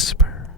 whisper,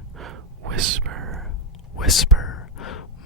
whisper, whisper,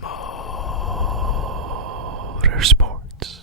motorsports.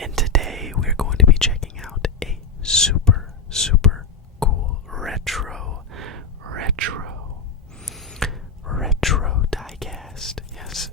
And today we're going to be checking out a super, super cool retro diecast. Yes.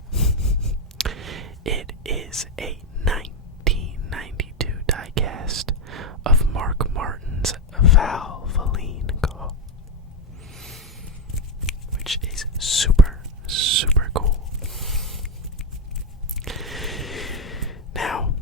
It is a 1992 diecast of Mark Martin's VALVOLINE car, which is super, super cool. Now,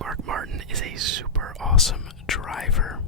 Mark Martin is a super awesome driver,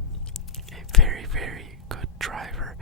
a very, very good driver,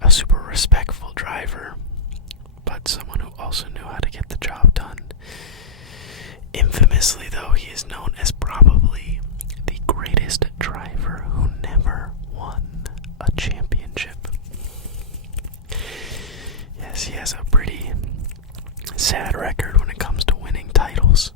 a super respectful driver, but someone who also knew how to get the job done. Infamously, though, he is known as probably the greatest driver who never won a championship. Yes, he has a pretty sad record when it comes to winning titles,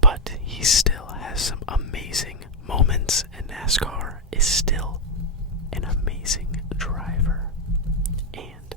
but he still has some amazing moments, and NASCAR is still an amazing driver, and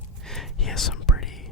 he has some pretty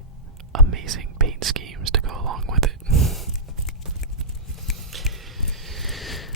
amazing paint schemes to go along with it.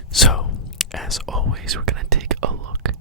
So, as always, we're going to take a look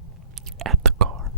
at the car,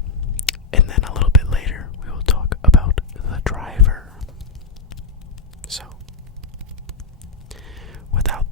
and then a little bit later we will talk about the driver. So, without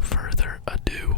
further ado,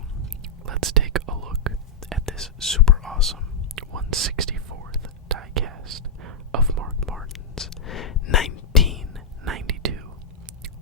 let's take a look at this super awesome 1/64th diecast of Mark Martin's 1992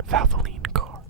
VALVOLINE car.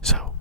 So,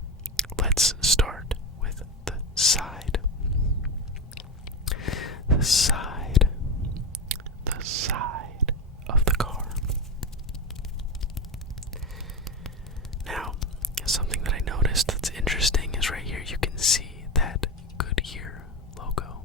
let's start with the side. The side of the car. Now, something that I noticed that's interesting is right here you can see that Goodyear logo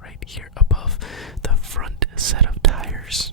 right here above the front set of tires.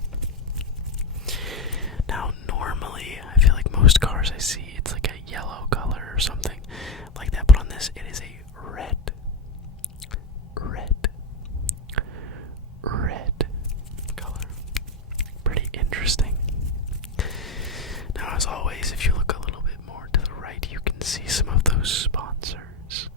Now, normally, I feel like most cars I see, it's like a yellow color or something like that, but on this, it is a red color. Pretty interesting. Now, as always, if you look a little bit more to the right, you can see some of those sponsors.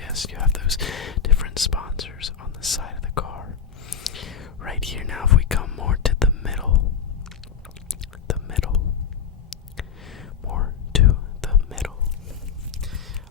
Yes, you have those different sponsors on the side of the car. Right here, now, if we come more to the middle, more to the middle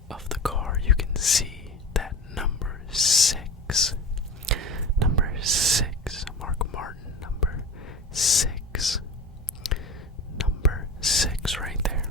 of the car, you can see that number 6, Mark Martin, number 6 right there.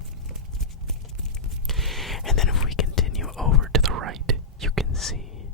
And then if we continue over to the right, you can see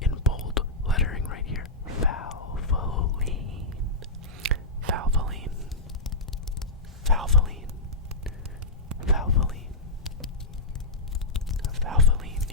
in bold lettering right here, VALVOLINE,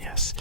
yes.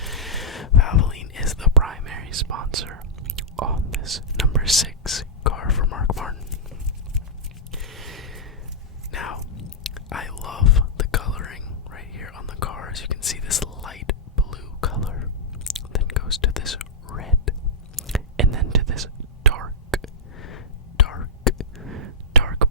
VALVOLINE is the primary sponsor on this number 6 car for Mark Martin. Now, I love the coloring right here on the car. As you can see, this light blue color then goes to this red, and then to this dark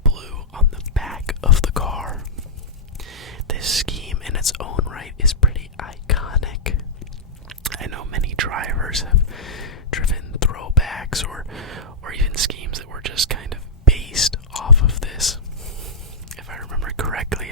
blue on the back of the car. This scheme in its own right is pretty iconic. I know many drivers have driven throwbacks or even schemes that were just kind of based off of this. If I remember correctly,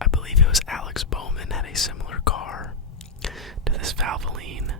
I believe it was Alex Bowman had a similar car to this VALVOLINE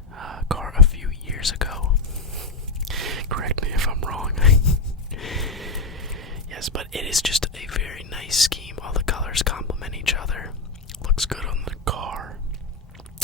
car a few years ago. Correct me if I'm wrong. Yes, but it is just a very nice scheme. All the colors complement each other. Looks good on the car.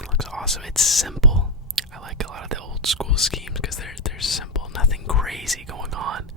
Looks awesome. It's simple. I like a lot of the old school schemes because they're simple. Nothing crazy going on.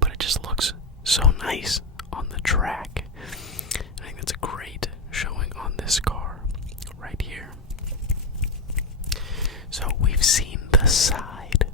But it just looks so nice on the track. I think that's a great showing on this car right here. So we've seen the side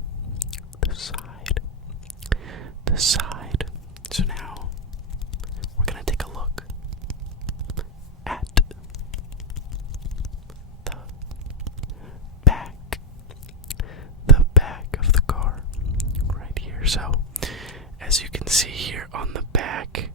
as you can see here on the back,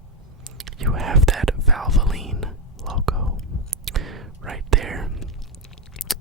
you have that VALVOLINE logo right there.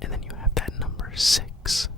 And then you have that number 6.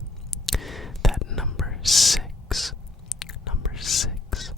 That number 6. Number 6.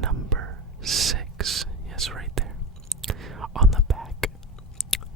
Number 6. Yes, right there. On the back.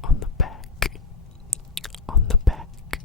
On the back. On the back.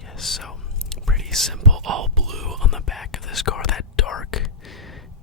Yes, so pretty simple. All blue on the back of this car. That dark,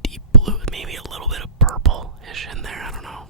deep blue. Maybe a little bit of purple-ish in there. I don't know.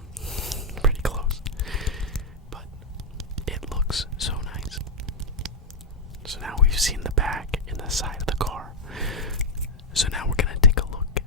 Pretty close. But it looks so nice. So now we've seen the back and the side of the car. So now we're going to take a look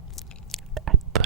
at the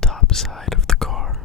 top side of the car.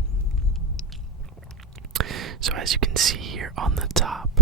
So as you can see here on the top,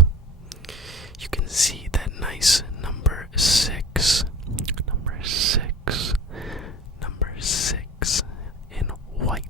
you can see that nice number 6. Number 6. Number 6 in white.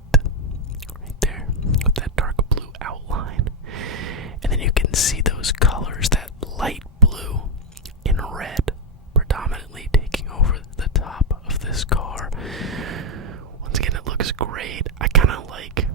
Right there with that dark blue outline. And then you can see those colors, that light blue in red, predominantly taking over the top of this car. Once again, it looks great. I kind of like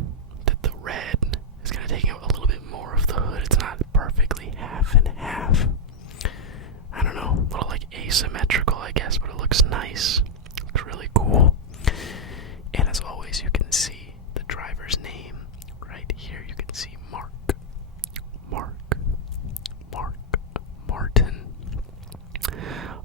that the red is kind of taking out a little bit more of the hood. It's not perfectly half and half. I don't know, a little like asymmetrical, I guess, but it looks nice. It's really cool. And as always, you can see the driver's name right here. You can see Martin.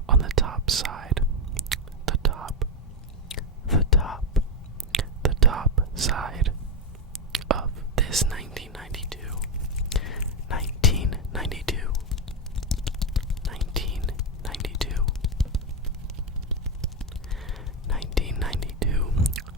On the top side. The top side of this 1992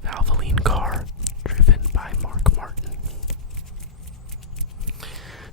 Valvoline car driven by Mark Martin.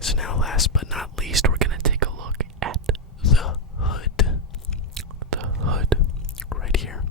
So now last but not least, we're going to take a look at the hood. The hood right here.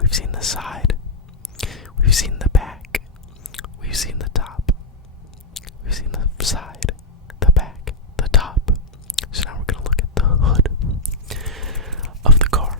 We've seen the side. We've seen the back. We've seen the top. We've seen the side, the back, the top. So now we're going to look at the hood of the car.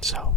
So,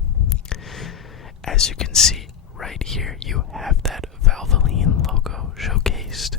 as you can see right here, you have that Valvoline logo showcased.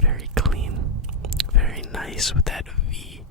Very clean, very nice with that V.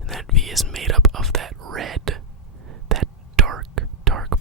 And that V is made up of that red, that dark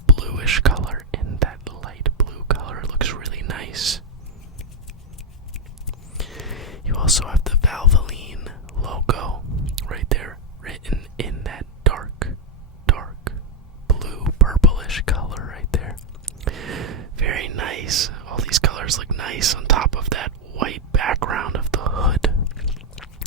bluish color, and that light blue color. It looks really nice. You also have the Valvoline logo right there, written in that dark blue purplish color right there. Very nice. All these colors look nice on top of that white background of the hood.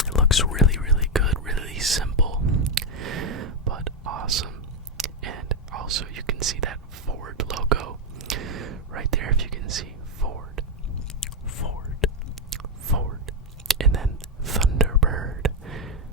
It looks really, really good, really simple, but awesome. And also you can see that Ford logo right there. If you can see Ford, and then Thunderbird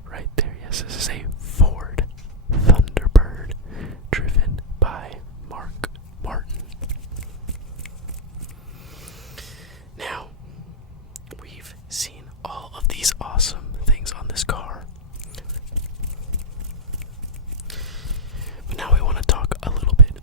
right there. Yes, this is a Ford Thunderbird driven by Mark Martin. Now, we've seen all of these awesome things on this car. But now we want to talk a little bit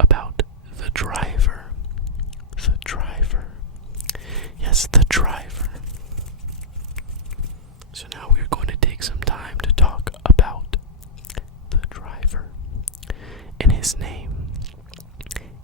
about the driver. The driver. Yes, the driver. So now we're going to take some time to talk about the driver. And his name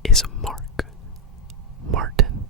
is Mark Martin.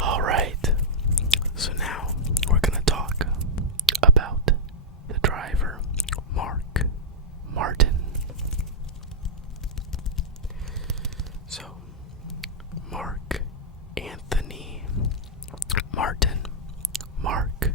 Alright, so now we're going to talk about the driver, Mark Martin. So, Mark Anthony Martin. Mark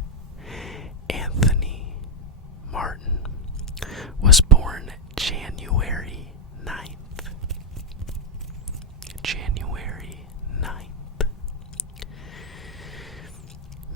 Anthony Martin was born January 9th. January 9th.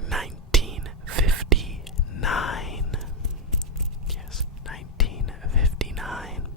1959. Yes, 1959.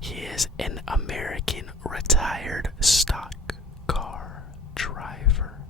He is an American retired stock car driver.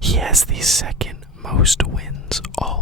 He has the second most wins all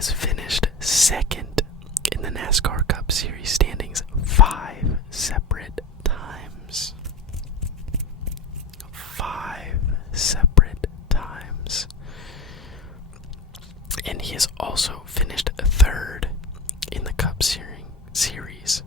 has finished second in the NASCAR Cup Series standings 5 separate times. 5 separate times. And he has also finished third in the Cup Series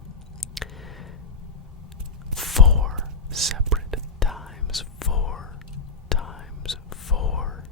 4 separate times. 4 times. 4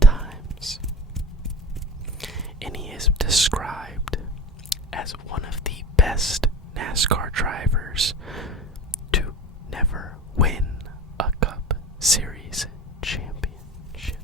times. And he is described as one of the best NASCAR drivers to never win a Cup Series championship.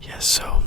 Yes, so,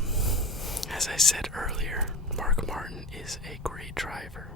as I said earlier, Mark Martin is a great driver,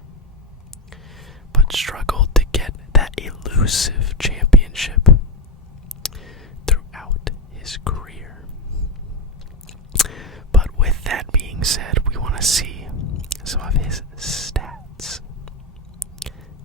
but struggled to get that elusive championship throughout his career. But with that being said, we want to see some of his stats.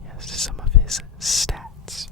Yes, some of his stats.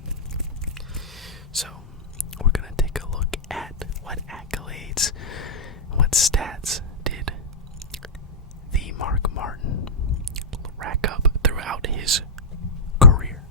So, we're going to take a look at what accolades and what stats did the Mark Martin rack up throughout his career.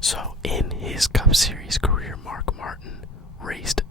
So, in his Cup Series career, Mark Martin raced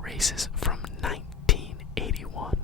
races from 1981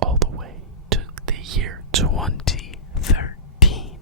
all the way to the year 2013.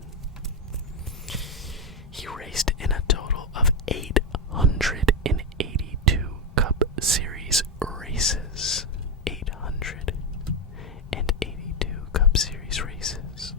He raced in a total of 882 Cup Series races. 882 Cup Series races.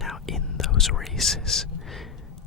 Now, in those races,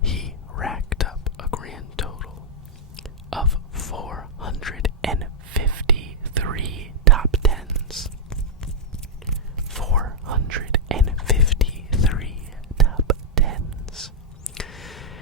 he racked up a grand total of 453 top tens. 453 top tens.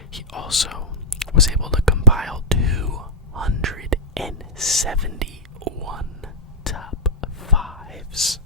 He also was able to compile 271 top fives.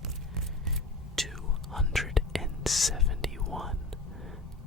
271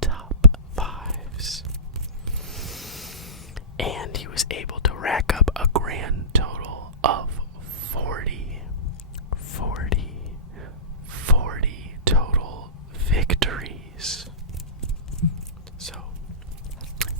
top fives. And he was able to rack up a grand total of 40 total victories. So,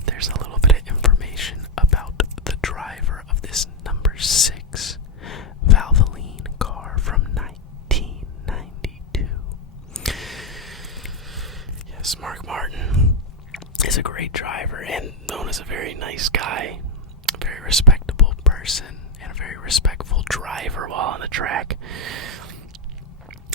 there's a little bit of information about the driver of this number 6 Valvoline car from 1992. Yes, Mark Martin is a great driver and known as a very nice guy, a very respectable person, and a very respectful driver while on the track.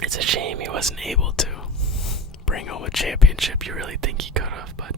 It's a shame he wasn't able to bring home a championship. You really think he could have, but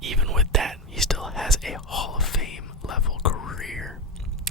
even with that, he still has a Hall of Fame level career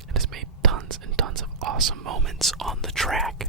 and has made tons and tons of awesome moments on the track.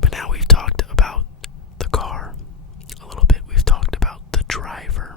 But now we've talked about the car a little bit. We've talked about the driver.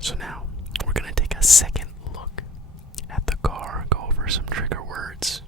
So now we're going to take a second look at the car, go over some trigger words,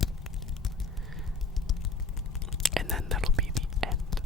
and then that'll be the end.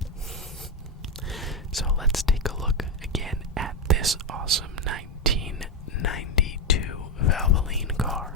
So let's take a look again at this awesome 1992 Valvoline car.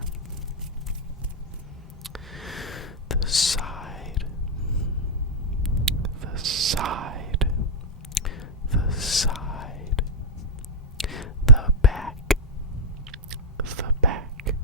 The side, the side, the side, the back, the back,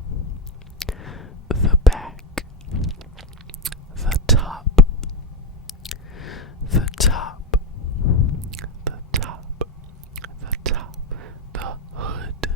the back, the top, the top, the top, the top, the hood,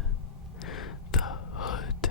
the hood,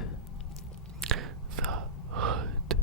the hood,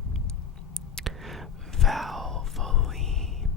Valvoline,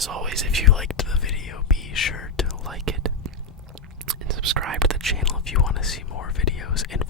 as always, if you liked the video, be sure to like it and subscribe to the channel if you want to see more videos. And